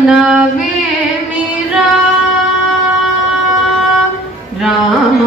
కనవేమిరా రామ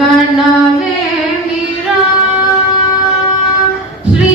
కనవేమిరా శ్రీ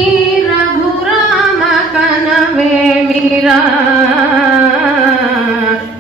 రఘురామ కనవేమిరా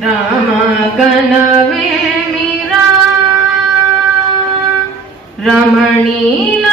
రామ కనవేమిరా రమణీల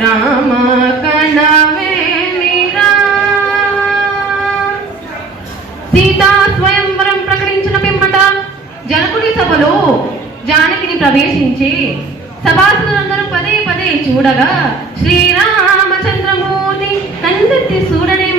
రామ కనవేమిరా సీతా స్వయంవరం ప్రకటించిన పిమ్మట జనకుని సభలో జానకిని ప్రవేశించి సభాసనులందరూ పదే పదే చూడగా శ్రీరామచంద్రమూర్తి కన్నెత్తి చూడనే